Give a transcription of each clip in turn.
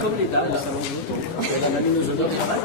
Comme les dames, on a mis nos odeurs de travail.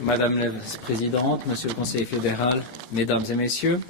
Madame la Vice-Présidente, Monsieur le Conseiller fédéral, Mesdames et Messieurs,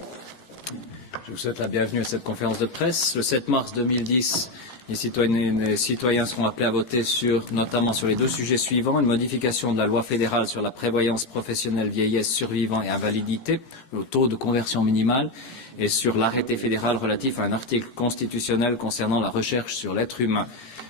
je vous souhaite la bienvenue à cette conférence de presse. Le 7 mars 2010, les citoyennes et les citoyens seront appelés à voter notamment sur les deux sujets suivants, une modification de la loi fédérale sur la prévoyance professionnelle vieillesse, survivant et invalidité, le taux de conversion minimal, et sur l'arrêté fédéral relatif à un article constitutionnel concernant la recherche sur l'être humain.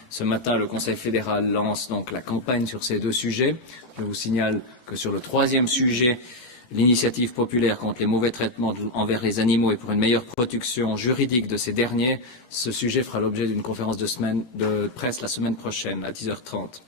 Ce matin, le Conseil fédéral lance donc la campagne sur ces deux sujets. Je vous signale que sur le troisième sujet, l'initiative populaire contre les mauvais traitements envers les animaux et pour une meilleure protection juridique de ces derniers, ce sujet fera l'objet d'une conférence de presse la semaine prochaine à 10h30.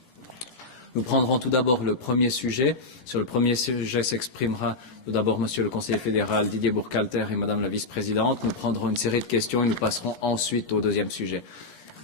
Nous prendrons tout d'abord le premier sujet. Sur le premier sujet s'exprimera tout d'abord Monsieur le Conseiller fédéral Didier Burkhalter et Madame la Vice-Présidente. Nous prendrons une série de questions et nous passerons ensuite au deuxième sujet.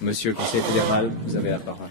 Monsieur le Conseiller fédéral, vous avez la parole.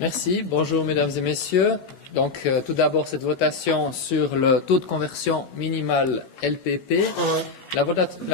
Merci. Bonjour mesdames et messieurs. Donc tout d'abord cette votation sur le taux de conversion minimal LPP. La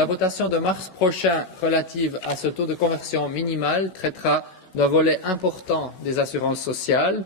votation de mars prochain relative à ce taux de conversion minimal traitera d'un volet important des assurances sociales.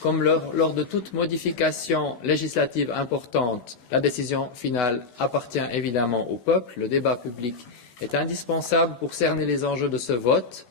Comme lors de toute modification législative importante, la décision finale appartient évidemment au peuple. Le débat public est indispensable pour cerner les enjeux de ce vote.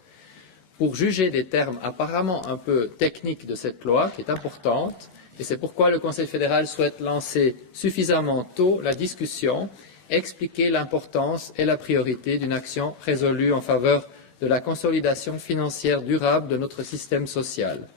Pour juger des termes apparemment un peu techniques de cette loi, qui est importante, et c'est pourquoi le Conseil fédéral souhaite lancer suffisamment tôt la discussion, expliquer l'importance et la priorité d'une action résolue en faveur de la consolidation financière durable de notre système social.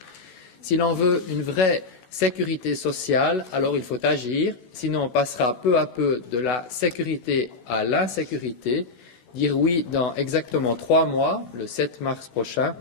Si l'on veut une vraie sécurité sociale, alors il faut agir, sinon on passera peu à peu de la sécurité à l'insécurité. Dire oui dans exactement 3 mois, le 7 mars prochain,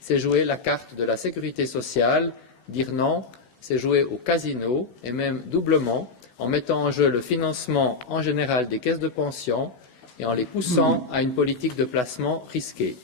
c'est jouer la carte de la sécurité sociale. Dire non, c'est jouer au casino, et même doublement, en mettant en jeu le financement en général des caisses de pension et en les poussant à une politique de placement risquée.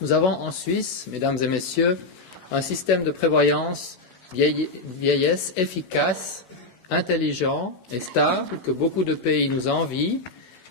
Nous avons en Suisse, mesdames et messieurs, un système de prévoyance vieillesse efficace, intelligent et stable que beaucoup de pays nous envient.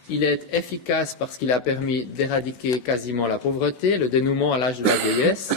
Il est efficace parce qu'il a permis d'éradiquer quasiment la pauvreté, le dénouement à l'âge de la vieillesse.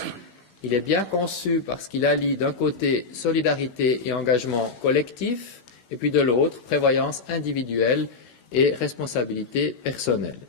Il est bien conçu parce qu'il allie d'un côté solidarité et engagement collectif, et puis de l'autre prévoyance individuelle et responsabilité personnelle.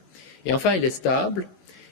Et enfin, il est stable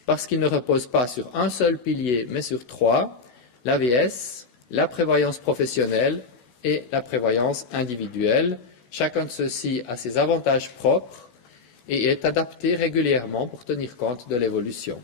parce qu'il ne repose pas sur un seul pilier, mais sur 3, l'AVS, la prévoyance professionnelle et la prévoyance individuelle. Chacun de ceux-ci a ses avantages propres et est adapté régulièrement pour tenir compte de l'évolution.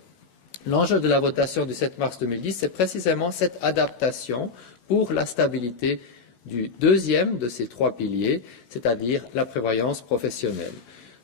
L'enjeu de la votation du 7 mars 2010, c'est précisément cette adaptation pour la stabilité du deuxième de ces 3 piliers, c'est-à-dire la prévoyance professionnelle.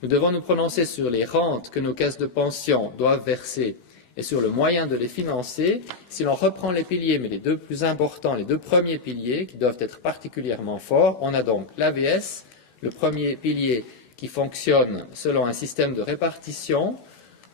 Nous devons nous prononcer sur les rentes que nos caisses de pension doivent verser et sur le moyen de les financer. Si l'on reprend les piliers, mais les 2 plus importants, les 2 premiers piliers qui doivent être particulièrement forts, on a donc l'AVS, le premier pilier qui fonctionne selon un système de répartition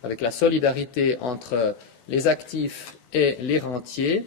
avec la solidarité entre les actifs et les rentiers,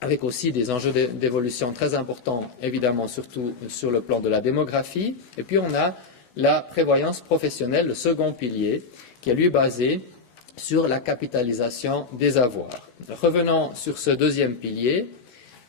avec aussi des enjeux d'évolution très importants, évidemment, surtout sur le plan de la démographie. Et puis on a la prévoyance professionnelle, le second pilier, qui est lui basé sur la capitalisation des avoirs. Revenons sur ce deuxième pilier.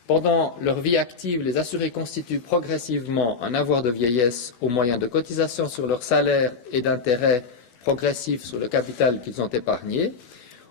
Pendant leur vie active, les assurés constituent progressivement un avoir de vieillesse au moyen de cotisations sur leur salaire et d'intérêts progressifs sur le capital qu'ils ont épargné.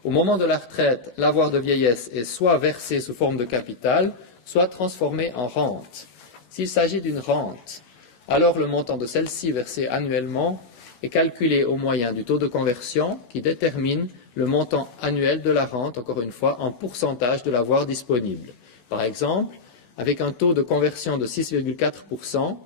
Au moment de la retraite, l'avoir de vieillesse est soit versé sous forme de capital, soit transformé en rente. S'il s'agit d'une rente, alors le montant de celle-ci versé annuellement est calculé au moyen du taux de conversion qui détermine le montant annuel de la rente, encore une fois, en pourcentage de l'avoir disponible. Par exemple, avec un taux de conversion de 6,4%,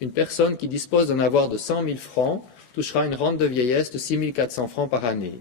une personne qui dispose d'un avoir de 100 000 francs touchera une rente de vieillesse de 6 400 francs par année.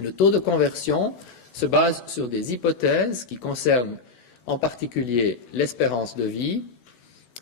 Le taux de conversion se base sur des hypothèses qui concernent en particulier l'espérance de vie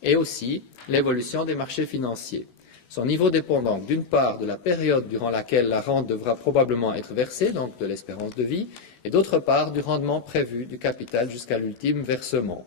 et aussi l'évolution des marchés financiers. Son niveau dépend donc d'une part de la période durant laquelle la rente devra probablement être versée, donc de l'espérance de vie, et d'autre part du rendement prévu du capital jusqu'à l'ultime versement.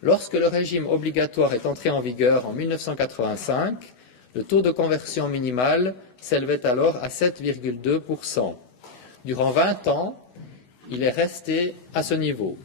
Lorsque le régime obligatoire est entré en vigueur en 1985, le taux de conversion minimal s'élevait alors à 7,2%. Durant 20 ans, il est resté à ce niveau.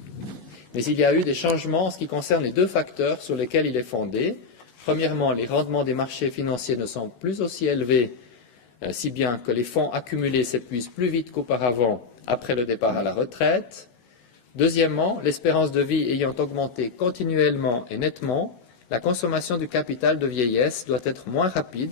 Mais il y a eu des changements en ce qui concerne les deux facteurs sur lesquels il est fondé. Premièrement, les rendements des marchés financiers ne sont plus aussi élevés, si bien que les fonds accumulés s'épuisent plus vite qu'auparavant après le départ à la retraite. Deuxièmement, l'espérance de vie ayant augmenté continuellement et nettement, la consommation du capital de vieillesse doit être moins rapide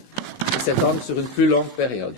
et s'étendre sur une plus longue période.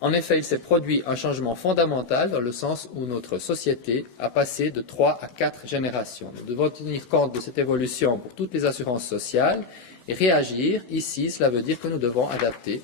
En effet, il s'est produit un changement fondamental dans le sens où notre société a passé de 3 à 4 générations. Nous devons tenir compte de cette évolution pour toutes les assurances sociales et réagir. Ici, cela veut dire que nous devons adapter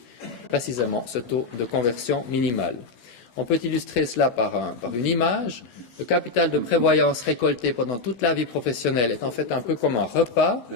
précisément ce taux de conversion minimal. On peut illustrer cela par une image. Le capital de prévoyance récolté pendant toute la vie professionnelle est en fait un peu comme un repas.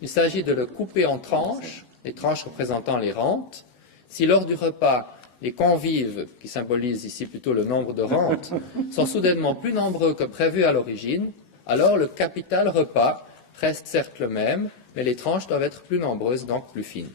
Il s'agit de le couper en tranches, les tranches représentant les rentes. Si lors du repas, les convives, qui symbolisent ici plutôt le nombre de rentes, sont soudainement plus nombreux que prévu à l'origine, alors le capital repas reste certes le même, mais les tranches doivent être plus nombreuses, donc plus fines.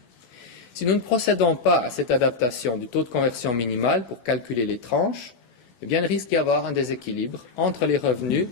Si nous ne procédons pas à cette adaptation du taux de conversion minimal pour calculer les tranches, eh bien, il risque d'y avoir un déséquilibre entre les revenus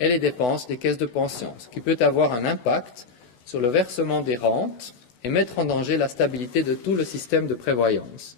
et les dépenses des caisses de pension, ce qui peut avoir un impact sur le versement des rentes et mettre en danger la stabilité de tout le système de prévoyance.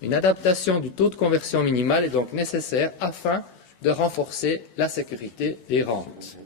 Une adaptation du taux de conversion minimal est donc nécessaire afin de renforcer la sécurité des rentes.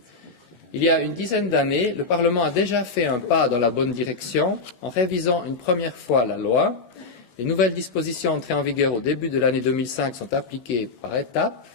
Il y a une dizaine d'années, le Parlement a déjà fait un pas dans la bonne direction en révisant une première fois la loi. Les nouvelles dispositions entrées en vigueur au début de l'année 2005 sont appliquées par étapes.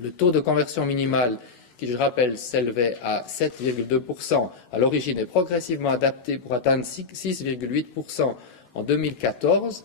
Le taux de conversion minimal, qui, je rappelle, s'élevait à 7,2% à l'origine, est progressivement adapté pour atteindre 6,8% en 2014.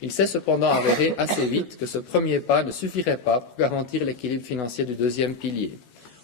Il s'est cependant avéré assez vite que ce premier pas ne suffirait pas pour garantir l'équilibre financier du deuxième pilier.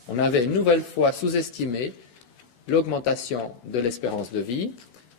On avait une nouvelle fois sous-estimé l'augmentation de l'espérance de vie,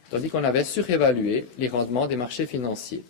tandis qu'on avait surévalué les rendements des marchés financiers.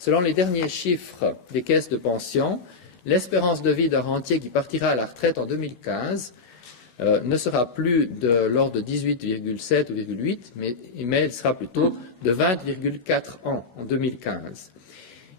Selon les derniers chiffres des caisses de pension, l'espérance de vie d'un rentier qui partira à la retraite en 2015 ne sera plus de l'ordre de 18,7 ou 18,8, mais elle sera plutôt de 20,4 ans en 2015.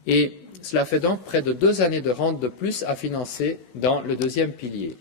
Et cela fait donc près de 2 années de rente de plus à financer dans le deuxième pilier.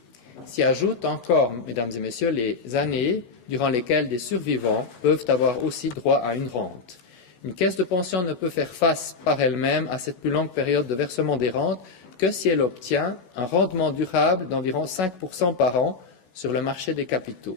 S'y ajoutent encore, mesdames et messieurs, les années durant lesquelles des survivants peuvent avoir aussi droit à une rente. Une caisse de pension ne peut faire face par elle-même à cette plus longue période de versement des rentes que si elle obtient un rendement durable d'environ 5% par an sur le marché des capitaux.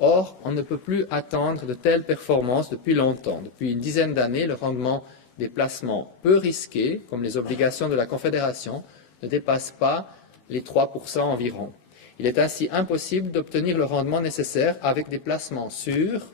Or, on ne peut plus attendre de telles performances depuis longtemps. Depuis une dizaine d'années, le rendement des placements peu risqués, comme les obligations de la Confédération, ne dépasse pas les 3% environ. Il est ainsi impossible d'obtenir le rendement nécessaire avec des placements sûrs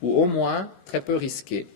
ou au moins très peu risqués.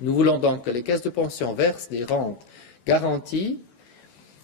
Nous voulons donc que les caisses de pension versent des rentes garanties,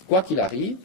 quoi qu'il arrive,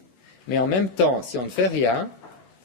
mais en même temps, si on ne fait rien,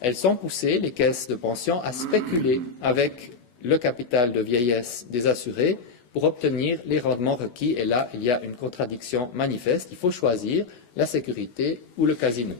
elles sont poussées, les caisses de pension, à spéculer avec le capital de vieillesse des assurés pour obtenir les rendements requis. Et là, il y a une contradiction manifeste. Il faut choisir la sécurité ou le casino.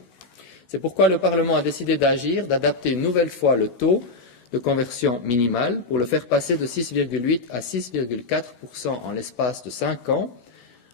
C'est pourquoi le Parlement a décidé d'agir, d'adapter une nouvelle fois le taux de conversion minimale pour le faire passer de 6,8 à 6,4% en l'espace de 5 ans.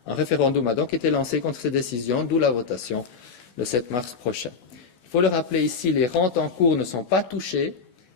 Un référendum a donc été lancé contre ces décisions, d'où la votation le 7 mars prochain. Il faut le rappeler ici, les rentes en cours ne sont pas touchées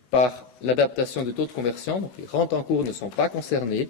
par l'adaptation du taux de conversion, donc les rentes en cours ne sont pas concernées.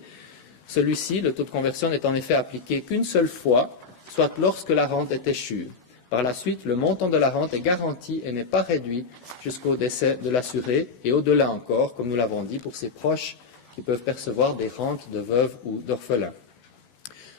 Celui-ci, le taux de conversion, n'est en effet appliqué qu'une seule fois, soit lorsque la rente est échue. Par la suite, le montant de la rente est garanti et n'est pas réduit jusqu'au décès de l'assuré et au-delà encore, comme nous l'avons dit, pour ses proches qui peuvent percevoir des rentes de veuves ou d'orphelins.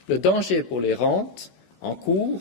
Le danger pour les rentes en cours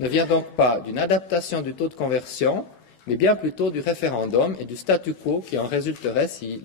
ne vient donc pas d'une adaptation du taux de conversion, mais bien plutôt du référendum et du statu quo qui en résulterait si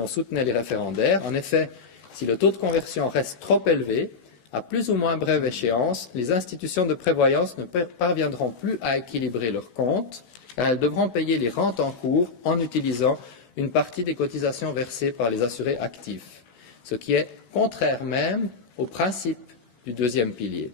on soutenait les référendaires. En effet, si le taux de conversion reste trop élevé, à plus ou moins brève échéance, les institutions de prévoyance ne parviendront plus à équilibrer leurs comptes, car elles devront payer les rentes en cours en utilisant une partie des cotisations versées par les assurés actifs, ce qui est contraire même au principe du deuxième pilier.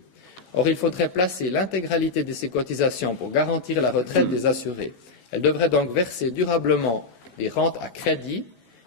Or, il faudrait placer l'intégralité de ces cotisations pour garantir la retraite des assurés. Elles devraient donc verser durablement des rentes à crédit.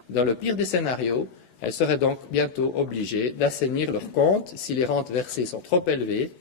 Dans le pire des scénarios, elles seraient donc bientôt obligées d'assainir leurs comptes si les rentes versées sont trop élevées.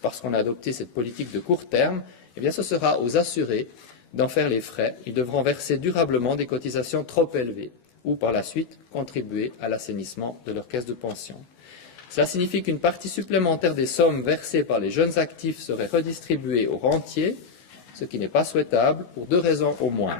Parce qu'on a adopté cette politique de court terme, eh bien ce sera aux assurés d'en faire les frais. Ils devront verser durablement des cotisations trop élevées ou par la suite contribuer à l'assainissement de leur caisse de pension. Cela signifie qu'une partie supplémentaire des sommes versées par les jeunes actifs serait redistribuée aux rentiers, ce qui n'est pas souhaitable pour 2 raisons au moins.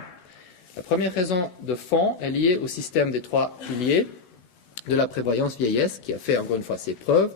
La première raison de fond est liée au système des 3 piliers de la prévoyance vieillesse qui a fait encore une fois ses preuves.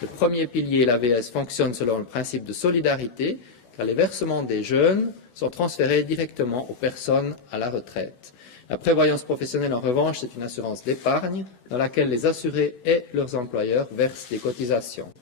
Le premier pilier, l'AVS, fonctionne selon le principe de solidarité car les versements des jeunes sont transférés directement aux personnes à la retraite. La prévoyance professionnelle, en revanche, c'est une assurance d'épargne dans laquelle les assurés et leurs employeurs versent des cotisations.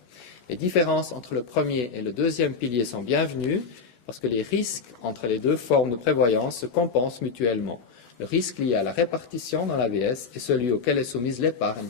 Les différences entre le premier et le deuxième pilier sont bienvenues parce que les risques entre les 2 formes de prévoyance se compensent mutuellement. Le risque lié à la répartition dans l'AVS est celui auquel est soumise l'épargne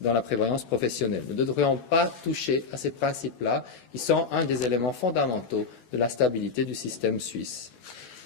dans la prévoyance professionnelle. Nous ne devrions pas toucher à ces principes-là, qui sont un des éléments fondamentaux de la stabilité du système suisse.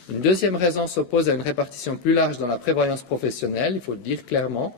Une deuxième raison s'oppose à une répartition plus large dans la prévoyance professionnelle, il faut le dire clairement.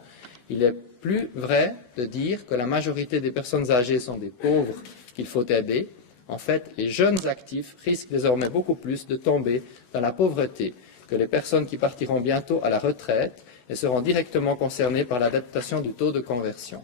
Il est plus vrai de dire que la majorité des personnes âgées sont des pauvres qu'il faut aider. En fait, les jeunes actifs risquent désormais beaucoup plus de tomber dans la pauvreté que les personnes qui partiront bientôt à la retraite et seront directement concernées par l'adaptation du taux de conversion.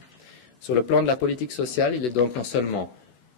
Sur le plan de la politique sociale, il est donc non seulement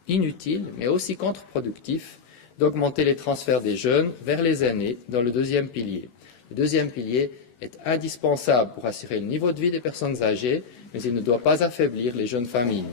inutile, mais aussi contre-productif d'augmenter les transferts des jeunes vers les aînés dans le deuxième pilier. Le deuxième pilier est indispensable pour assurer le niveau de vie des personnes âgées, mais il ne doit pas affaiblir les jeunes familles.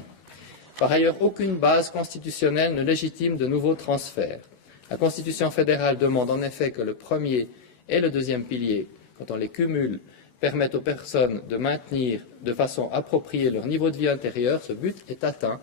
Par ailleurs, aucune base constitutionnelle ne légitime de nouveaux transferts. La Constitution fédérale demande en effet que le premier et le deuxième pilier, quand on les cumule, permettent aux personnes de maintenir de façon appropriée leur niveau de vie intérieur. Ce but est atteint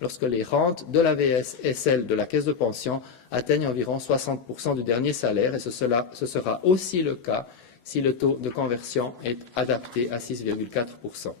lorsque les rentes de l'AVS et celles de la caisse de pension atteignent environ 60% du dernier salaire, et ce sera aussi le cas si le taux de conversion est adapté à 6,4%.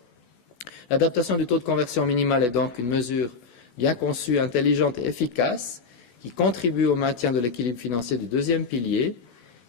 L'adaptation du taux de conversion minimal est donc une mesure bien conçue, intelligente et efficace qui contribue au maintien de l'équilibre financier du deuxième pilier,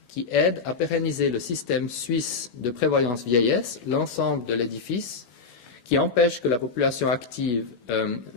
qui aide à pérenniser le système suisse de prévoyance vieillesse, l'ensemble de l'édifice, qui empêche que la population active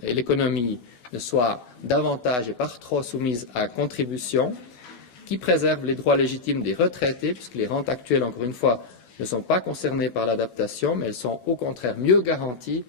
et l'économie ne soient davantage et par trop soumises à contribution, qui préserve les droits légitimes des retraités, puisque les rentes actuelles, encore une fois, ne sont pas concernées par l'adaptation, mais elles sont au contraire mieux garanties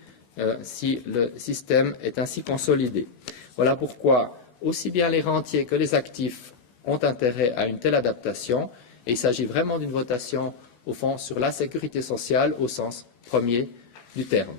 si le système est ainsi consolidé. Voilà pourquoi aussi bien les rentiers que les actifs ont intérêt à une telle adaptation, et il s'agit vraiment d'une votation, au fond, sur la sécurité sociale au sens premier du terme.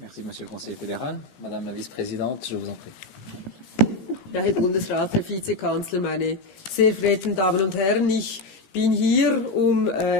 Merci, Monsieur le Conseiller fédéral. Madame la Vice-présidente, je vous en prie. Ja, Herr Bundesrat, Herr Vizekanzler, meine sehr verehrten Damen und Herren, ich bin hier,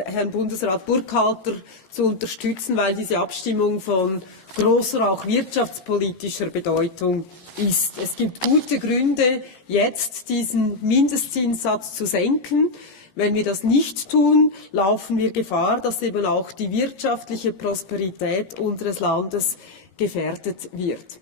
Herrn Bundesrat Burkhalter zu unterstützen, weil diese Abstimmung von großer, auch wirtschaftspolitischer Bedeutung ist. Es gibt gute Gründe, jetzt diesen Mindestzinssatz zu senken. Wenn wir das nicht tun, laufen wir Gefahr, dass eben auch die wirtschaftliche Prosperität unseres Landes gefährdet wird.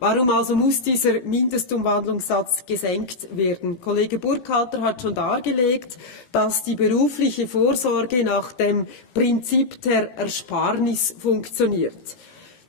Warum also muss dieser Mindestumwandlungssatz gesenkt werden? Kollege Burkhalter hat schon dargelegt, dass die berufliche Vorsorge nach dem Prinzip der Ersparnis funktioniert.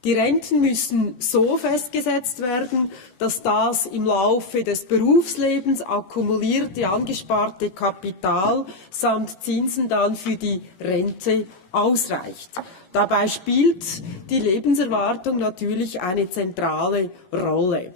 Die Renten müssen so festgesetzt werden, dass das im Laufe des Berufslebens akkumulierte, angesparte Kapital samt Zinsen dann für die Rente ausreicht. Dabei spielt die Lebenserwartung natürlich eine zentrale Rolle.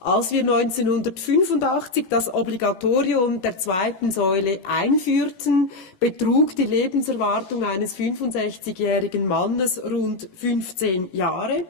Als wir 1985 das Obligatorium der zweiten Säule einführten, betrug die Lebenserwartung eines 65-jährigen Mannes rund 15 Jahre.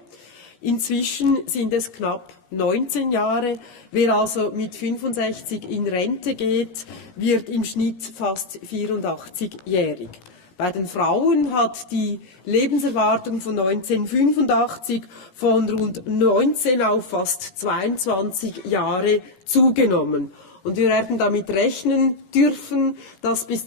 Inzwischen sind es knapp 19 Jahre. Wer also mit 65 in Rente geht, wird im Schnitt fast 84-jährig. Bei den Frauen hat die Lebenserwartung von 1985 von rund 19 auf fast 22 Jahre zugenommen. Und wir werden damit rechnen dürfen, dass bis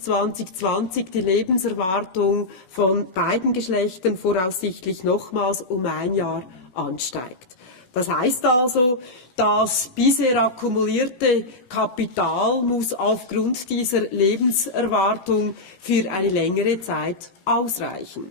2020 die Lebenserwartung von beiden Geschlechtern voraussichtlich nochmals um 1 Jahr ansteigt. Das heißt also, das bisher akkumulierte Kapital muss aufgrund dieser Lebenserwartung für eine längere Zeit ausreichen.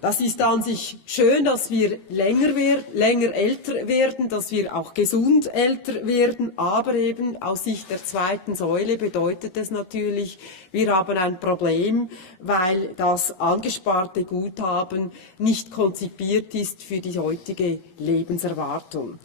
Das ist an sich schön, dass wir länger älter werden, dass wir auch gesund älter werden, aber eben aus Sicht der zweiten Säule bedeutet es natürlich, wir haben ein Problem, weil das angesparte Guthaben nicht konzipiert ist für die heutige Lebenserwartung.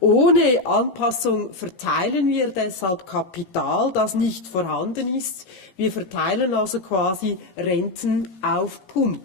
Ohne Anpassung verteilen wir deshalb Kapital, das nicht vorhanden ist. Wir verteilen also quasi Renten auf Pump.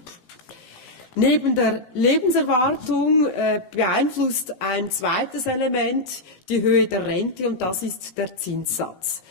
Neben der Lebenserwartung beeinflusst ein zweites Element die Höhe der Rente und das ist der Zinssatz.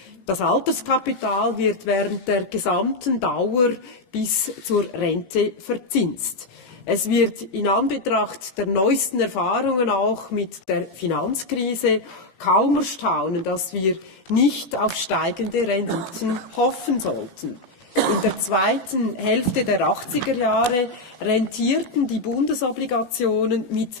Das Alterskapital wird während der gesamten Dauer bis zur Rente verzinst. Es wird in Anbetracht der neuesten Erfahrungen auch mit der Finanzkrise kaum erstaunen, dass wir nicht auf steigende Renditen hoffen sollten. In der zweiten Hälfte der 80er Jahre rentierten die Bundesobligationen mit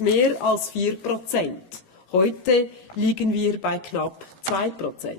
mehr als 4%. Heute liegen wir bei knapp 2%.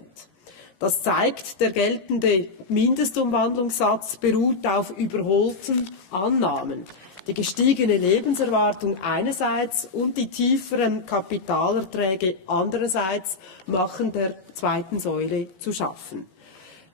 Das zeigt, der geltende Mindestumwandlungssatz beruht auf überholten Annahmen. Die gestiegene Lebenserwartung einerseits und die tieferen Kapitalerträge andererseits machen der zweiten Säule zu schaffen.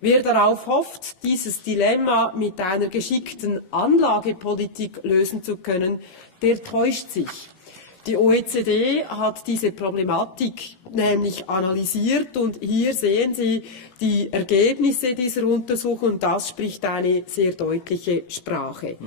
Wer darauf hofft, dieses Dilemma mit einer geschickten Anlagepolitik lösen zu können, der täuscht sich. Die OECD hat diese Problematik nämlich analysiert und hier sehen Sie die Ergebnisse dieser Untersuchung und das spricht eine sehr deutliche Sprache.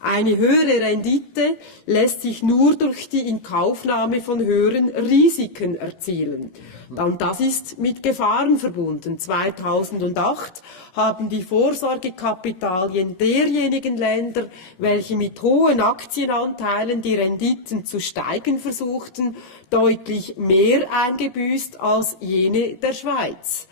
Eine höhere Rendite lässt sich nur durch die Inkaufnahme von höheren Risiken erzielen. Und das ist mit Gefahren verbunden. 2008 haben die Vorsorgekapitalien derjenigen Länder, welche mit hohen Aktienanteilen die Renditen zu steigern versuchten, deutlich mehr eingebüßt als jene der Schweiz.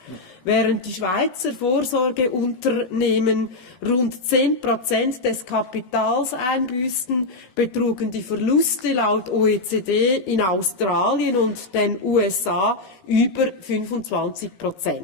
Während die Schweizer Vorsorgeunternehmen rund 10% des Kapitals einbüßten, betrugen die Verluste laut OECD in Australien und den USA über 25%.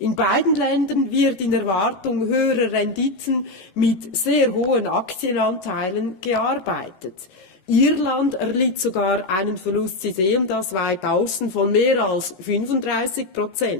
In beiden Ländern wird in Erwartung höherer Renditen mit sehr hohen Aktienanteilen gearbeitet. Irland erlitt sogar einen Verlust, Sie sehen das weit außen, von mehr als 35%.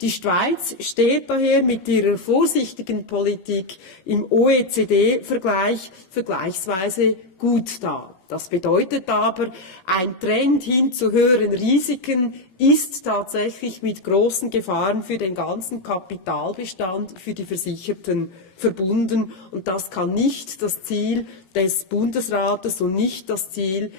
Die Schweiz steht daher mit ihrer vorsichtigen Politik im OECD-Vergleich vergleichsweise gut da. Das bedeutet aber, ein Trend hin zu höheren Risiken ist tatsächlich mit großen Gefahren für den ganzen Kapitalbestand, für die Versicherten verbunden und das kann nicht das Ziel des Bundesrates und nicht das Ziel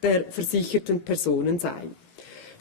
der versicherten Personen sein.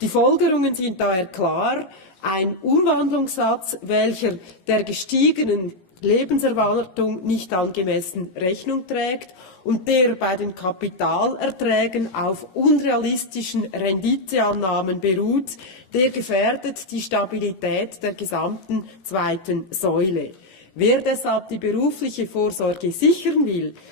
Die Folgerungen sind daher klar. Ein Umwandlungssatz, welcher der gestiegenen Lebenserwartung nicht angemessen Rechnung trägt und der bei den Kapitalerträgen auf unrealistischen Renditeannahmen beruht, der gefährdet die Stabilität der gesamten zweiten Säule. Wer deshalb die berufliche Vorsorge sichern will,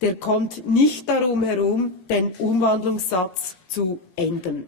der kommt nicht darum herum, den Umwandlungssatz zu ändern.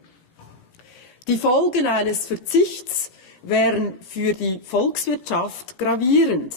Die Folgen eines Verzichts wären für die Volkswirtschaft gravierend.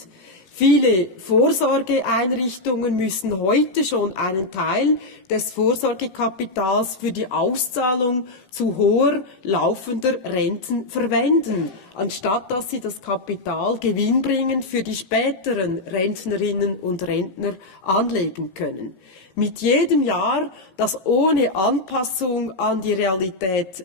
Viele Vorsorgeeinrichtungen müssen heute schon einen Teil des Vorsorgekapitals für die Auszahlung zu hoher laufender Renten verwenden, anstatt dass sie das Kapital gewinnbringend für die späteren Rentnerinnen und Rentner anlegen können. Mit jedem Jahr, das ohne Anpassung an die Realität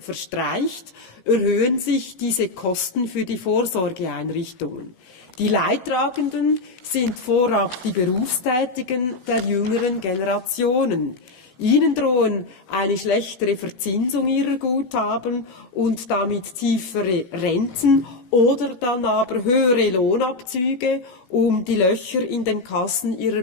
verstreicht, erhöhen sich diese Kosten für die Vorsorgeeinrichtungen. Die Leidtragenden sind vorab die Berufstätigen der jüngeren Generationen. Ihnen drohen eine schlechtere Verzinsung ihrer Guthaben und damit tiefere Renten oder dann aber höhere Lohnabzüge, um die Löcher in den Kassen ihrer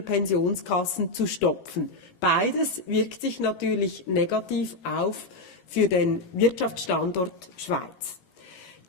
Pensionskassen zu stopfen. Beides wirkt sich natürlich negativ auf für den Wirtschaftsstandort Schweiz.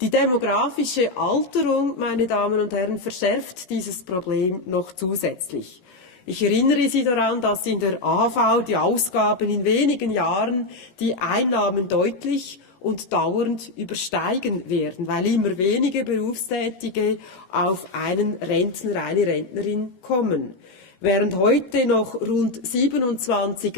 Die demografische Alterung, meine Damen und Herren, verschärft dieses Problem noch zusätzlich. Ich erinnere Sie daran, dass in der AHV die Ausgaben in wenigen Jahren die Einnahmen deutlich und dauernd übersteigen werden, weil immer weniger Berufstätige auf einen Rentner, eine Rentnerin kommen. Während heute noch rund 27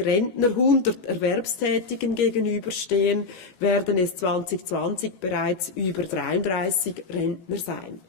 Rentner 100 Erwerbstätigen gegenüberstehen, werden es 2020 bereits über 33 Rentner sein.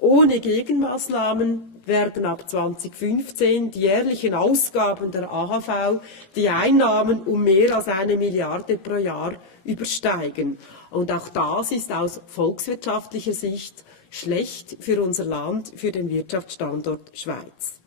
Ohne Gegenmaßnahmen werden ab 2015 die jährlichen Ausgaben der AHV die Einnahmen um mehr als 1 Milliarde pro Jahr übersteigen. Und auch das ist aus volkswirtschaftlicher Sicht schlecht für unser Land, für den Wirtschaftsstandort Schweiz.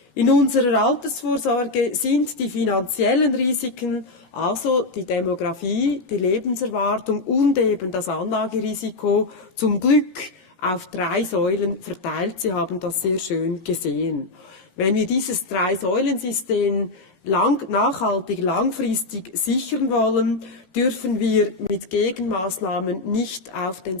In unserer Altersvorsorge sind die finanziellen Risiken, also die Demografie, die Lebenserwartung und eben das Anlagerisiko, zum Glück auf 3 Säulen verteilt. Sie haben das sehr schön gesehen. Wenn wir dieses 3-Säulen-System nachhaltig, langfristig sichern wollen, dürfen wir mit Gegenmaßnahmen nicht auf den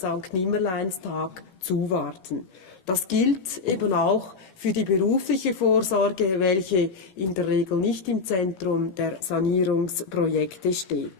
Sankt-Nimmerleins-Tag zuwarten. Das gilt eben auch für die berufliche Vorsorge, welche in der Regel nicht im Zentrum der Sanierungsprojekte steht.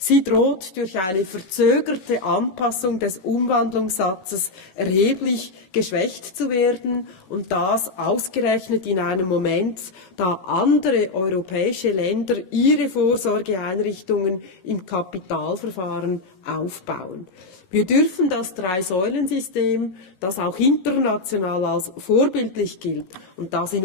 Sie droht durch eine verzögerte Anpassung des Umwandlungssatzes erheblich geschwächt zu werden und das ausgerechnet in einem Moment, da andere europäische Länder ihre Vorsorgeeinrichtungen im Kapitalverfahren aufbauen. Wir dürfen das 3-Säulen-System, das auch international als vorbildlich gilt und das in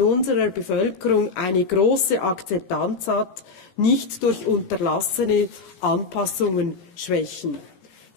unserer Bevölkerung eine große Akzeptanz hat, nicht durch unterlassene Anpassungen schwächen.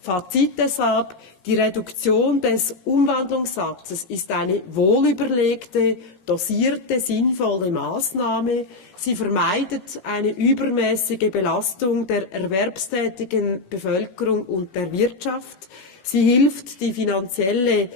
Fazit deshalb, die Reduktion des Umwandlungssatzes ist eine wohlüberlegte, dosierte, sinnvolle Maßnahme. Sie vermeidet eine übermäßige Belastung der erwerbstätigen Bevölkerung und der Wirtschaft. Sie hilft, die finanzielle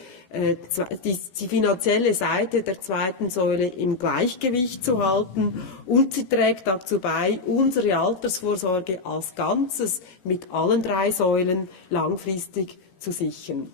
Seite der 2. Säule im Gleichgewicht zu halten und sie trägt dazu bei, unsere Altersvorsorge als Ganzes mit allen 3 Säulen langfristig zu sichern.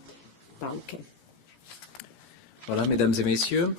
Danke. Voilà, Mesdames et Messieurs,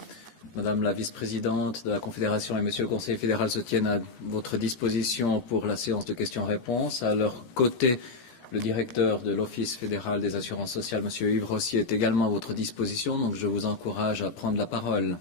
Madame la Vice-Présidente de la Confédération et Monsieur le Conseiller fédéral se tiennent à votre disposition pour la séance de questions-réponses. À leur côté, le directeur de l'Office fédéral des assurances sociales, M. Yves Rossier, est également à votre disposition, donc je vous encourage à prendre la parole.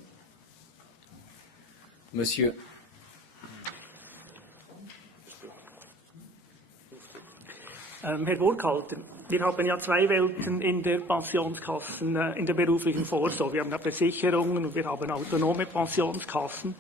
Monsieur. Herr Burkhalter, wir haben ja 2 Welten in der Pensionskassen, in der beruflichen Vorsorge. Wir haben ja Versicherungen und wir haben autonome Pensionskassen.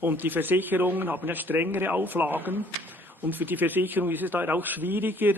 Und die Versicherungen haben ja strengere Auflagen. Und für die Versicherung ist es da auch schwieriger,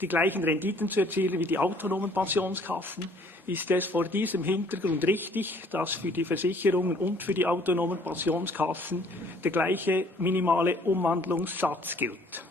die gleichen Renditen zu erzielen wie die autonomen Pensionskassen. Ist es vor diesem Hintergrund richtig, dass für die Versicherungen und für die autonomen Pensionskassen der gleiche minimale Umwandlungssatz gilt?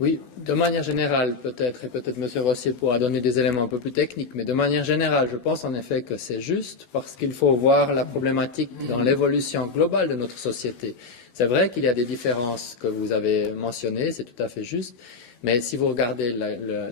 Oui, de manière générale, peut-être, et peut-être M. Rossier pourra donner des éléments un peu plus techniques, mais de manière générale, je pense en effet que c'est juste parce qu'il faut voir la problématique dans l'évolution globale de notre société. C'est vrai qu'il y a des différences que vous avez mentionnées, c'est tout à fait juste, mais si vous regardez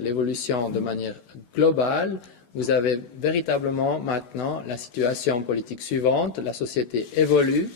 l'évolution de manière globale, vous avez véritablement maintenant la situation politique suivante, la société évolue,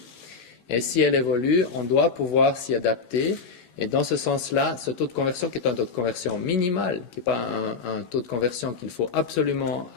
et si elle évolue, on doit pouvoir s'y adapter. Et dans ce sens-là, ce taux de conversion qui est un taux de conversion minimal, qui n'est pas un taux de conversion qu'il faut absolument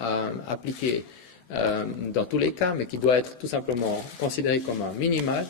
appliquer dans tous les cas, mais qui doit être tout simplement considéré comme un minimum,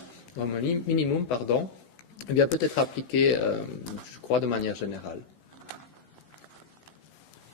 eh bien peut être appliqué, je crois, de manière générale.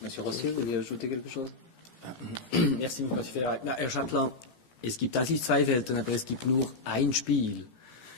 Monsieur Rossi, vous voulez ajouter quelque chose? Merci, Herr Konseifederal. Na, Herr Schattler, es gibt tatsächlich zwei Welten, aber es gibt nur ein Spiel.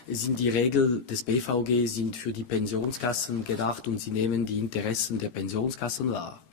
Es sind die Regeln des BVG sind für die Pensionskassen gedacht und sie nehmen die Interessen der Pensionskassen wahr.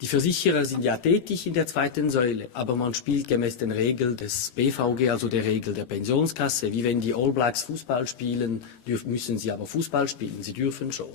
Die Versicherer sind ja tätig in der zweiten Säule, aber man spielt gemäß den Regeln des BVG, also der Regel der Pensionskasse. Wie wenn die All Blacks Fußball spielen, müssen sie aber Fußball spielen, sie dürfen schon.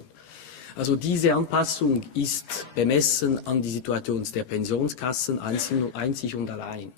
Also diese Anpassung ist bemessen an die Situation der Pensionskassen einzig und allein.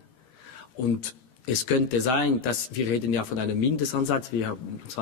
Und es könnte sein, dass wir reden ja von einem Mindestansatz, wie Herr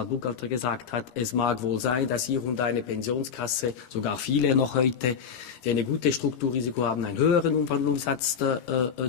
Buchhalter gesagt hat. Es mag wohl sein, dass hier und eine Pensionskasse, sogar viele noch heute, die eine gute Strukturrisiko haben, einen höheren Umwandlungssatz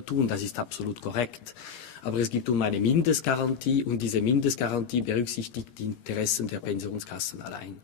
tun. Das ist absolut korrekt. Aber es gibt eine Mindestgarantie und diese Mindestgarantie berücksichtigt die Interessen der Pensionskassen allein.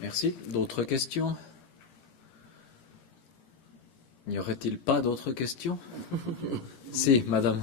Merci. D'autres questions? N'y aurait-il pas d'autres questions? Si, madame.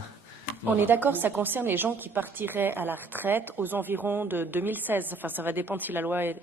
On est d'accord, ça concerne les gens qui partiraient à la retraite aux environs de 2016. Enfin, ça va dépendre si la loi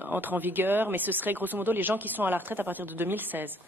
entre en vigueur, mais ce serait grosso modo les gens qui sont à la retraite à partir de 2016.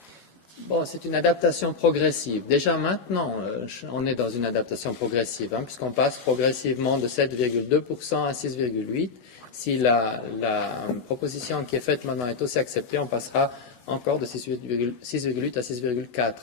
Bon, c'est une adaptation progressive. Déjà maintenant, on est dans une adaptation progressive, puisqu'on passe progressivement de 7,2% à 6,8%. Si la proposition qui est faite maintenant est aussi acceptée, on passera encore de 6,8 à 6,4.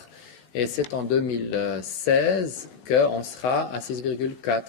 Et c'est en 2016 qu'on sera à 6,4.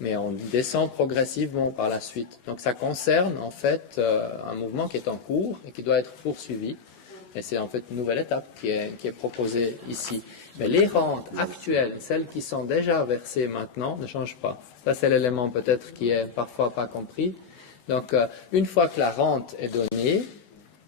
Mais on descend progressivement par la suite. Donc ça concerne en fait un mouvement qui est en cours et qui doit être poursuivi. Et c'est en fait une nouvelle étape qui est proposée ici. Mais les rentes actuelles, celles qui sont déjà versées maintenant, ne changent pas. Ça, c'est l'élément peut-être qui est parfois pas compris. Donc, une fois que la rente est donnée,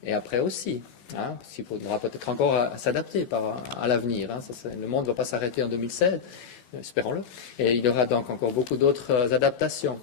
et après aussi, parce qu'il faudra peut-être encore s'adapter à l'avenir. Le monde ne va pas s'arrêter en 2016, espérons-le. Et il y aura donc encore beaucoup d'autres adaptations.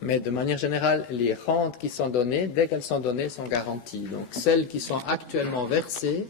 Mais de manière générale, les rentes qui sont données, dès qu'elles sont données, sont garanties. Donc, celles qui sont actuellement versées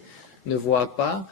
ne voient pas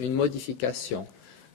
une modification.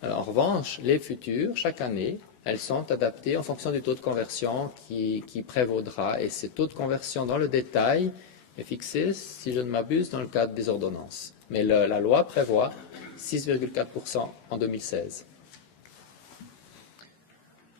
En revanche, les futures, chaque année, elles sont adaptées en fonction du taux de conversion qui prévaudra. Et ce taux de conversion dans le détail est fixé, si je ne m'abuse, dans le cadre des ordonnances. Mais la loi prévoit 6,4% en 2016.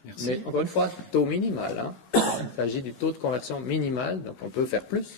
Merci. Mais encore une fois, taux minimal. Il s'agit du taux de conversion minimal, donc on peut faire plus.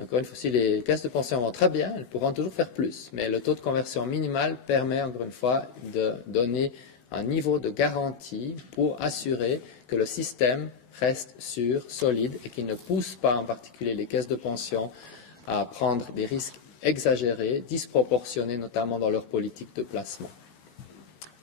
Encore une fois, si les caisses de pension vont très bien, elles pourront toujours faire plus. Mais le taux de conversion minimal permet, encore une fois, de donner un niveau de garantie pour assurer que le système reste sûr, solide et qu'il ne pousse pas en particulier les caisses de pension à prendre des risques exagérés, disproportionnés, notamment dans leur politique de placement.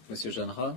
Monsieur Jeannera,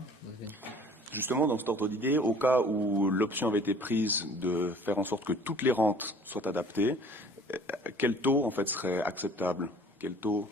Justement, dans cet ordre d'idée, au cas où l'option avait été prise de faire en sorte que toutes les rentes soient adaptées, quel taux en fait serait acceptable? Quel taux,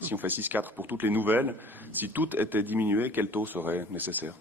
si on fait 6,4 pour toutes les nouvelles, si tout était diminué, quel taux serait nécessaire?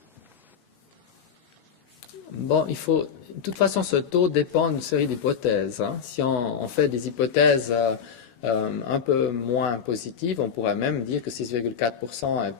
Bon, de toute façon, ce taux dépend d'une série d'hypothèses. Si on fait des hypothèses un peu moins positives, on pourrait même dire que 6,4% est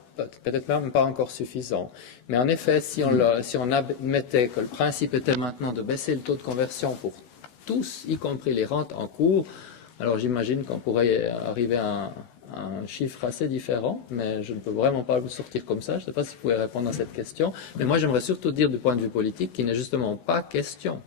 peut-être même pas encore suffisant. Mais en effet, si on admettait que le principe était maintenant de baisser le taux de conversion pour tous, y compris les rentes en cours, alors j'imagine qu'on pourrait arriver à un chiffre assez différent, mais je ne peux vraiment pas vous sortir comme ça. Je ne sais pas si vous pouvez répondre à cette question. Mais moi, j'aimerais surtout dire du point de vue politique qu'il n'est justement pas question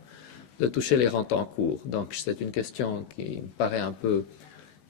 de toucher les rentes en cours. Donc, c'est une question qui me paraît un peu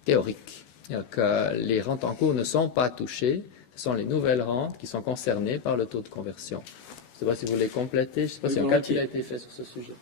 théorique. Que les rentes en cours ne sont pas touchées. Ce sont les nouvelles rentes qui sont concernées par le taux de conversion. Je ne sais pas si vous voulez compléter. Je ne sais pas si un calcul a été fait sur ce sujet.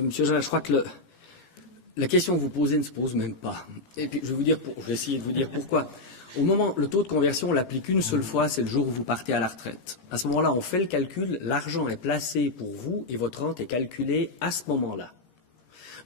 Monsieur Jean, je crois que la question que vous posez ne se pose même pas. Et puis, je vais essayer de vous dire pourquoi. Au moment, le taux de conversion, on l'applique une seule fois, c'est le jour où vous partez à la retraite. À ce moment-là, on fait le calcul, l'argent est placé pour vous et votre rente est calculée à ce moment-là.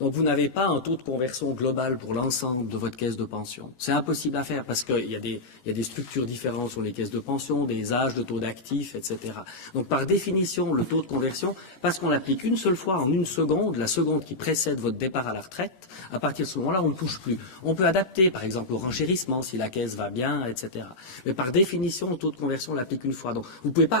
Donc vous n'avez pas un taux de conversion global pour l'ensemble de votre caisse de pension. C'est impossible à faire parce qu'il y a des structures différentes sur les caisses de pension, des âges de taux d'actifs, etc. Donc par définition, le taux de conversion, parce qu'on l'applique une seule fois en une seconde, la seconde qui précède votre départ à la retraite, à partir de ce moment-là, on ne touche plus. On peut adapter, par exemple, au renchérissement si la caisse va bien, etc. Mais par définition, le taux de conversion, on l'applique une fois. Donc vous ne pouvez pas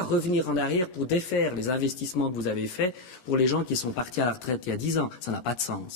revenir en arrière pour défaire les investissements que vous avez faits pour les gens qui sont partis à la retraite il y a 10 ans. Ça n'a pas de sens.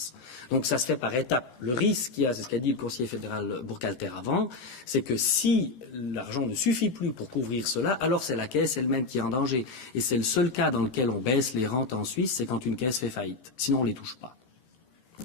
Donc ça se fait par étapes. Le risque qu'il y a, c'est ce qu'a dit le conseiller fédéral Burkhalter avant, c'est que si l'argent ne suffit plus pour couvrir cela, alors c'est la caisse elle-même qui est en danger. Et c'est le seul cas dans lequel on baisse les rentes en Suisse, c'est quand une caisse fait faillite. Sinon, on ne les touche pas.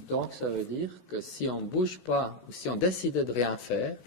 Donc ça veut dire que si on ne bouge pas ou si on décide de rien faire,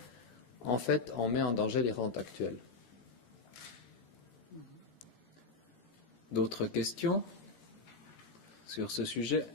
en fait, on met en danger les rentes actuelles. D'autres questions sur ce sujet?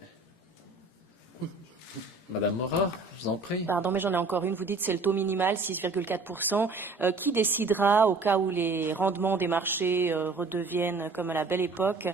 Madame Morat, je vous en prie. Pardon, mais j'en ai encore une. Vous dites c'est le taux minimal, 6,4%. Qui décidera, au cas où les rendements des marchés redeviennent comme à la belle époque,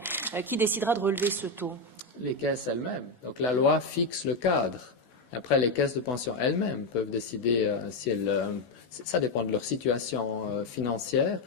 qui décidera de relever ce taux? Les caisses elles-mêmes. Donc la loi fixe le cadre. Après, les caisses de pension elles-mêmes peuvent décider si elles... ça dépend de leur situation financière.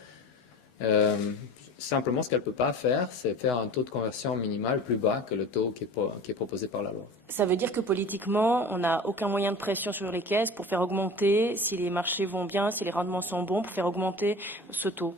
Simplement, ce qu'elle ne peut pas faire, c'est faire un taux de conversion minimal plus bas que le taux qui est proposé par la loi. Ça veut dire que politiquement, on n'a aucun moyen de pression sur les caisses pour faire augmenter, si les marchés vont bien, si les rendements sont bons, pour faire augmenter ce taux.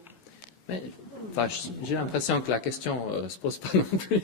Mais, enfin, j'ai l'impression que la question ne se pose pas non plus.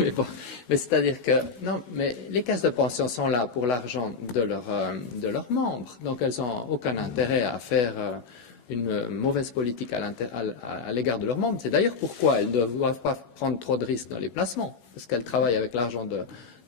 Mais bon, mais c'est-à-dire que non, mais les caisses de pension sont là pour l'argent de leurs membres, donc elles n'ont aucun intérêt à faire une mauvaise politique à l'égard de leurs membres. C'est d'ailleurs pourquoi elles ne doivent pas prendre trop de risques dans les placements, parce qu'elles travaillent avec l'argent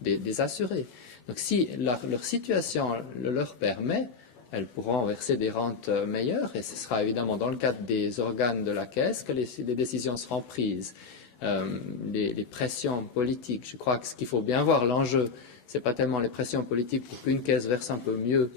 des assurés. Donc si leur situation le leur permet, elles pourront verser des rentes meilleures, et ce sera évidemment dans le cadre des organes de la Caisse que les décisions seront prises. Les pressions politiques, je crois que ce qu'il faut bien voir, l'enjeu, ce n'est pas tellement les pressions politiques pour qu'une caisse verse un peu mieux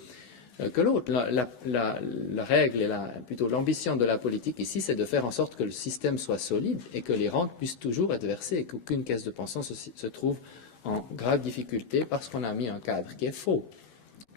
que l'autre. La règle et plutôt l'ambition de la politique ici, c'est de faire en sorte que le système soit solide et que les rentes puissent toujours être versées et qu'aucune caisse de pension se trouve en grave difficulté parce qu'on a mis un cadre qui est faux.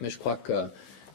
Mais je crois que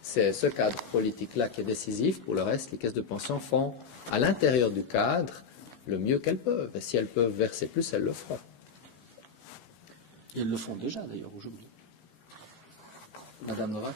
c'est ce cadre politique-là qui est décisif. Pour le reste, les caisses de pension font à l'intérieur du cadre le mieux qu'elles peuvent. Et si elles peuvent verser plus, elles le feront. Et elles le font déjà d'ailleurs aujourd'hui. Madame Novak.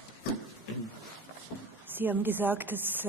Sie haben gesagt, dass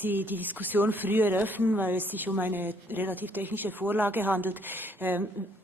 Sie die Diskussion früh eröffnen, weil es sich eine relativ technische Vorlage handelt.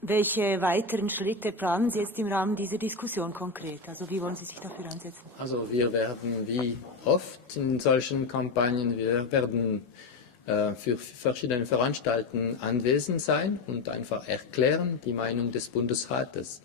Welche weiteren Schritte planen Sie jetzt im Rahmen dieser Diskussion konkret? Also wie wollen Sie sich dafür einsetzen? Also wir werden wie oft in solchen Kampagnen, wir werden für verschiedene Veranstaltungen anwesend sein und einfach erklären die Meinung des Bundesrates.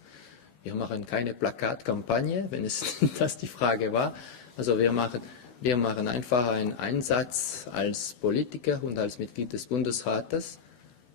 Wir machen keine Plakatkampagne, wenn das die Frage war. Also wir machen einfach einen Einsatz als Politiker und als Mitglied des Bundesrates.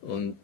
Und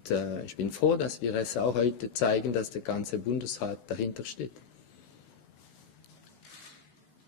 ich bin froh, dass wir es auch heute zeigen, dass der ganze Bundesrat dahinter steht.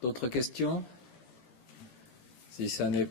D'autres questions? Si ça n'est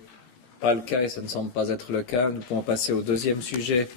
pas le cas et ça ne semble pas être le cas, nous pouvons passer au deuxième sujet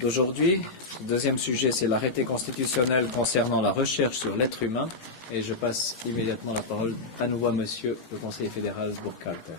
d'aujourd'hui. Le deuxième sujet, c'est l'arrêté constitutionnel concernant la recherche sur l'être humain. Et je passe immédiatement la parole à nouveau à Monsieur le conseiller fédéral Burkhalter.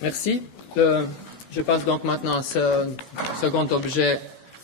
Merci. Je passe donc maintenant à ce second objet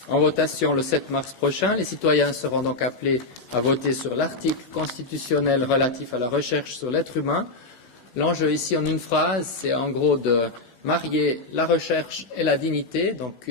en votation le 7 mars prochain. Les citoyens seront donc appelés à voter sur l'article constitutionnel relatif à la recherche sur l'être humain. L'enjeu ici en une phrase, c'est en gros de marier la recherche et la dignité, donc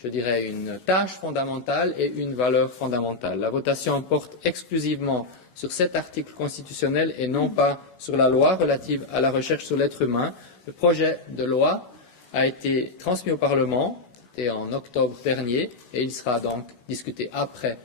je dirais une tâche fondamentale et une valeur fondamentale. La votation porte exclusivement sur cet article constitutionnel et non pas sur la loi relative à la recherche sur l'être humain. Le projet de loi a été transmis au Parlement et en octobre dernier et il sera donc discuté après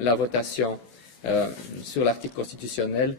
la votation sur l'article constitutionnel,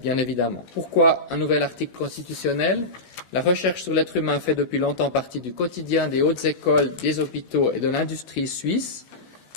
bien évidemment. Pourquoi un nouvel article constitutionnel? La recherche sur l'être humain fait depuis longtemps partie du quotidien des hautes écoles, des hôpitaux et de l'industrie suisse.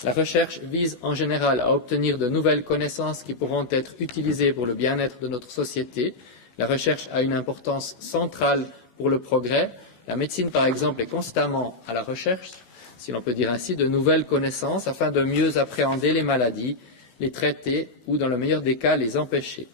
La recherche vise en général à obtenir de nouvelles connaissances qui pourront être utilisées pour le bien-être de notre société. La recherche a une importance centrale pour le progrès. La médecine, par exemple, est constamment à la recherche, si l'on peut dire ainsi, de nouvelles connaissances afin de mieux appréhender les maladies les traiter ou, dans le meilleur des cas, les empêcher.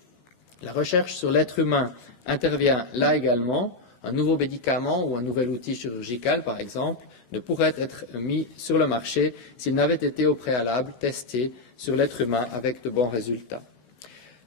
La recherche sur l'être humain intervient là également. Un nouveau médicament ou un nouvel outil chirurgical, par exemple, ne pourrait être mis sur le marché s'il n'avait été au préalable testé sur l'être humain avec de bons résultats.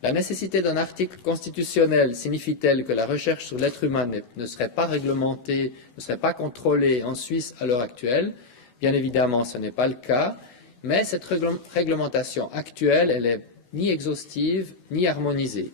La nécessité d'un article constitutionnel signifie-t-elle que la recherche sur l'être humain ne serait pas réglementée, ne serait pas contrôlée en Suisse à l'heure actuelle? Bien évidemment, ce n'est pas le cas, mais cette réglementation actuelle, elle n'est ni exhaustive ni harmonisée.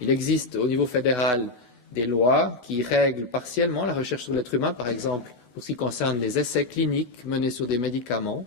Il existe au niveau fédéral des lois qui règlent partiellement la recherche sur l'être humain, par exemple pour ce qui concerne les essais cliniques menés sur des médicaments.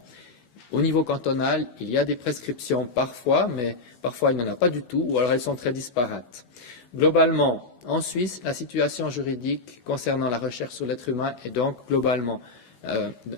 Au niveau cantonal, il y a des prescriptions parfois, mais parfois il n'y en a pas du tout, ou alors elles sont très disparates. Globalement, en Suisse, la situation juridique concernant la recherche sur l'être humain est donc globalement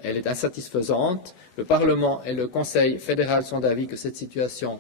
elle est insatisfaisante. Le Parlement et le Conseil fédéral sont d'avis que cette situation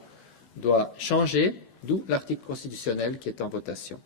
doit changer, d'où l'article constitutionnel qui est en votation.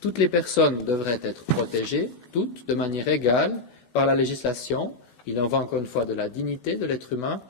Toutes les personnes devraient être protégées, toutes, de manière égale, par la législation. Il en va encore une fois de la dignité de l'être humain,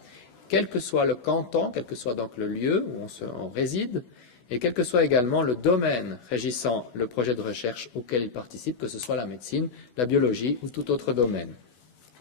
quel que soit le canton, quel que soit donc le lieu où on réside, et quel que soit également le domaine régissant le projet de recherche auquel il participe, que ce soit la médecine, la biologie ou tout autre domaine.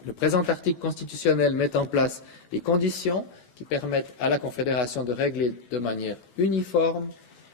Le présent article constitutionnel met en place les conditions qui permettent à la Confédération de régler de manière uniforme,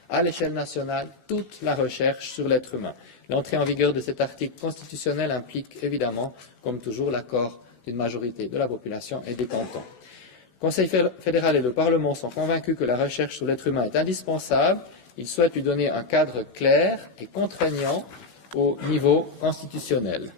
à l'échelle nationale, toute la recherche sur l'être humain. L'entrée en vigueur de cet article constitutionnel implique évidemment, comme toujours, l'accord d'une majorité de la population et des cantons. Le Conseil fédéral et le Parlement sont convaincus que la recherche sur l'être humain est indispensable. Ils souhaitent lui donner un cadre clair et contraignant au niveau constitutionnel.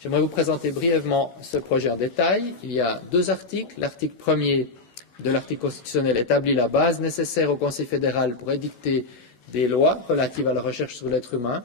J'aimerais vous présenter brièvement ce projet en détail. Il y a deux articles. L'article 1er de l'article constitutionnel établit la base nécessaire au Conseil fédéral pour édicter des lois relatives à la recherche sur l'être humain.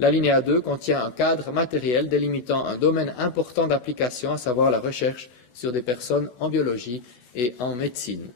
L'alinéa 2 contient un cadre matériel délimitant un domaine important d'application, à savoir la recherche sur des personnes en biologie et en médecine.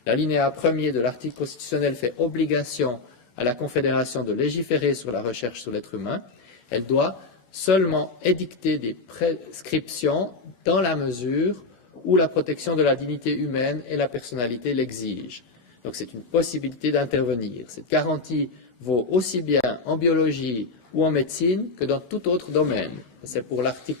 L'alinéa 1er de l'article constitutionnel fait obligation à la Confédération de légiférer sur la recherche sur l'être humain. Elle doit seulement édicter des prescriptions dans la mesure où la protection de la dignité humaine et la personnalité l'exigent. Donc c'est une possibilité d'intervenir. Cette garantie vaut aussi bien en biologie ou en médecine que dans tout autre domaine. C'est pour l'article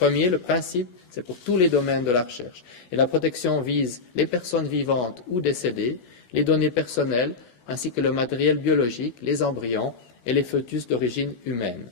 1er, le principe, c'est pour tous les domaines de la recherche. Et la protection vise les personnes vivantes ou décédées, les données personnelles, ainsi que le matériel biologique, les embryons et les fœtus d'origine humaine.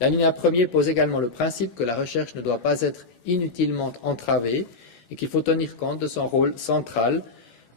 L'alinéa 1er pose également le principe que la recherche ne doit pas être inutilement entravée et qu'il faut tenir compte de son rôle central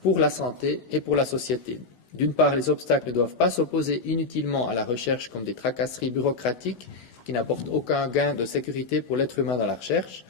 pour la santé et pour la société. D'une part, les obstacles ne doivent pas s'opposer inutilement à la recherche comme des tracasseries bureaucratiques qui n'apportent aucun gain de sécurité pour l'être humain dans la recherche.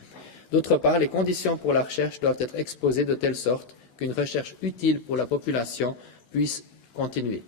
D'autre part, les conditions pour la recherche doivent être exposées de telle sorte qu'une recherche utile pour la population puisse continuer.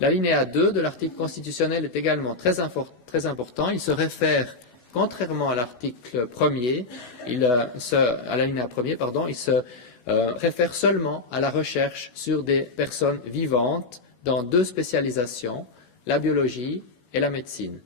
L'alinéa 2 de l'article constitutionnel est également très important. Il se réfère, contrairement à l'article 1er, à l'alinéa 1er, il se réfère seulement à la recherche sur des personnes vivantes dans deux spécialisations, la biologie et la médecine.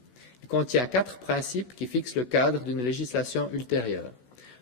Il contient 4 principes qui fixent le cadre d'une législation ultérieure.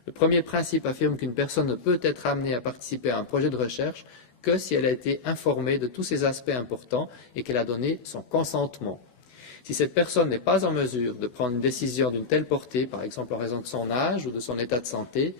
Le premier principe affirme qu'une personne ne peut être amenée à participer à un projet de recherche que si elle a été informée de tous ces aspects importants et qu'elle a donné son consentement. Si cette personne n'est pas en mesure de prendre une décision d'une telle portée, par exemple en raison de son âge ou de son état de santé,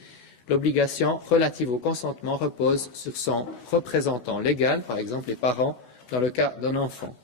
l'obligation relative au consentement repose sur son représentant légal, par exemple les parents, dans le cas d'un enfant.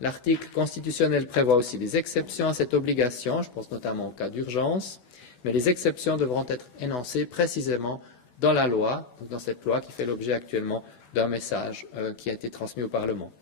L'article constitutionnel prévoit aussi des exceptions à cette obligation, je pense notamment au cas d'urgence, mais les exceptions devront être énoncées précisément dans la loi, dans cette loi qui fait l'objet actuellement d'un message qui a été transmis au Parlement.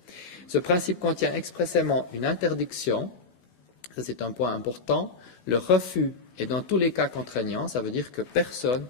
Ce principe contient expressément une interdiction, ça c'est un point important, le refus est dans tous les cas contraignant, ça veut dire que personne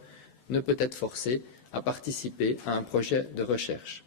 ne peut être forcé à participer à un projet de recherche.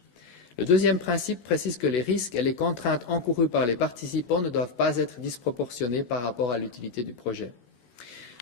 Le deuxième principe précise que les risques et les contraintes encourues par les participants ne doivent pas être disproportionnés par rapport à l'utilité du projet.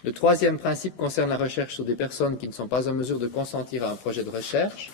Le troisième principe concerne la recherche sur des personnes qui ne sont pas en mesure de consentir à un projet de recherche.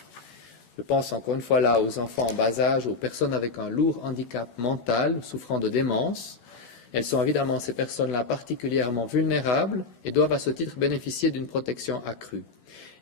Je pense encore une fois là aux enfants en bas âge, aux personnes avec un lourd handicap mental souffrant de démence. Elles sont évidemment ces personnes-là particulièrement vulnérables et doivent à ce titre bénéficier d'une protection accrue.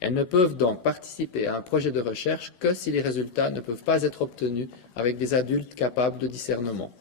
Elles ne peuvent donc participer à un projet de recherche que si les résultats ne peuvent pas être obtenus avec des adultes capables de discernement.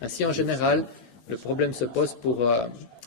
Ainsi, en général, le problème se pose pour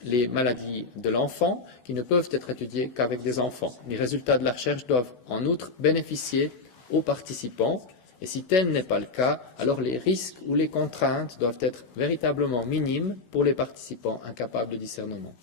les maladies de l'enfant qui ne peuvent être étudiées qu'avec des enfants. Les résultats de la recherche doivent en outre bénéficier aux participants et si tel n'est pas le cas, alors les risques ou les contraintes doivent être véritablement minimes pour les participants incapables de discernement.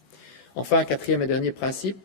Enfin, un quatrième et dernier principe,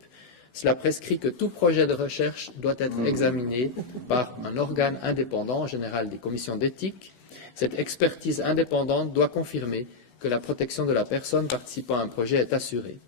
cela prescrit que tout projet de recherche doit être examiné par un organe indépendant, en général des commissions d'éthique. Cette expertise indépendante doit confirmer que la protection de la personne participant à un projet est assurée.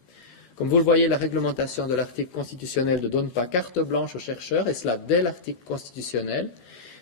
Comme vous le voyez, la réglementation de l'article constitutionnel ne donne pas carte blanche aux chercheurs, et cela dès l'article constitutionnel.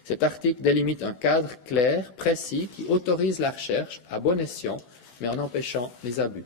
Cet article délimite un cadre clair, précis, qui autorise la recherche à bon escient, mais en empêchant les abus.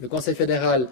Le Conseil fédéral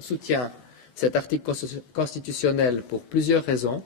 soutient cet article constitutionnel pour plusieurs raisons.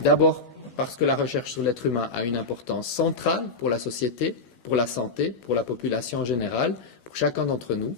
D'abord, parce que la recherche sur l'être humain a une importance centrale pour la société, pour la santé, pour la population en général, pour chacun d'entre nous.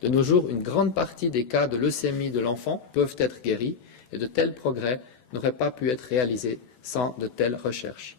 De nos jours, une grande partie des cas de leucémie de l'enfant peuvent être guéris et de tels progrès n'auraient pas pu être réalisés sans de telles recherches.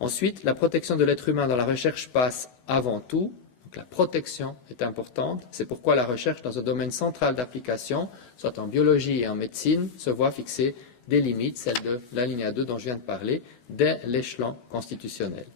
Ensuite, la protection de l'être humain dans la recherche passe avant tout. Donc, la protection est importante. C'est pourquoi la recherche dans un domaine central d'application, soit en biologie et en médecine, se voit fixer des limites, celles de l'alinéa 2 dont je viens de parler, dès l'échelon constitutionnel.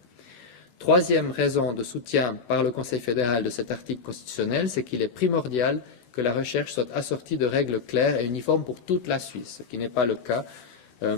Troisième raison de soutien par le Conseil fédéral de cet article constitutionnel, c'est qu'il est primordial que la recherche soit assortie de règles claires et uniformes pour toute la Suisse, ce qui n'est pas le cas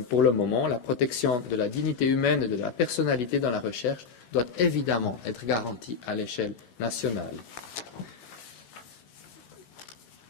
pour le moment. La protection de la dignité humaine et de la personnalité dans la recherche doit évidemment être garantie à l'échelle nationale.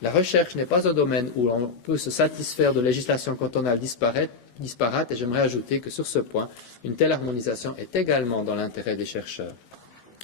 La recherche n'est pas un domaine où l'on peut se satisfaire de législation cantonale disparate et j'aimerais ajouter que sur ce point, une telle harmonisation est également dans l'intérêt des chercheurs.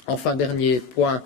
Enfin, dernier point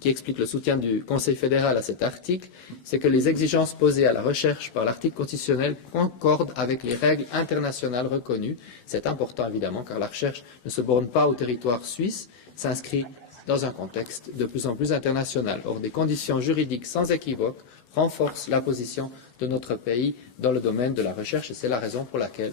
qui explique le soutien du Conseil fédéral à cet article, c'est que les exigences posées à la recherche par l'article constitutionnel concordent avec les règles internationales reconnues. C'est important évidemment car la recherche ne se borne pas au territoire suisse, s'inscrit dans un contexte de plus en plus international. Or, des conditions juridiques sans équivoque renforcent la position de notre pays dans le domaine de la recherche et c'est la raison pour laquelle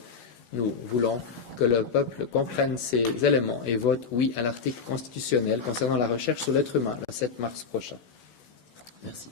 nous voulons que le peuple comprenne ces éléments et vote oui à l'article constitutionnel concernant la recherche sur l'être humain le 7 mars prochain. Merci.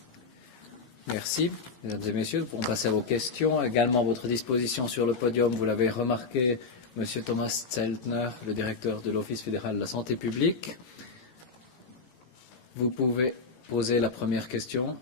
Merci, mesdames et messieurs. Nous pourrons passer à vos questions. Également à votre disposition sur le podium, vous l'avez remarqué, M. Thomas Zeltner, le directeur de l'Office fédéral de la santé publique. Vous pouvez poser la première question.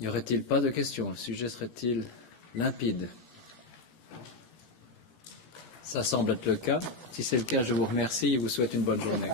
N'y aurait-il pas de questions? Le sujet serait-il limpide? Ça semble être le cas. Si c'est le cas, je vous remercie et vous souhaite une bonne journée.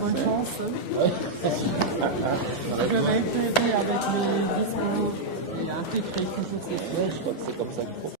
Bonne chance. Je vais t'aider avec les discours et intégrer toujours ces choses. Je crois que c'est comme ça.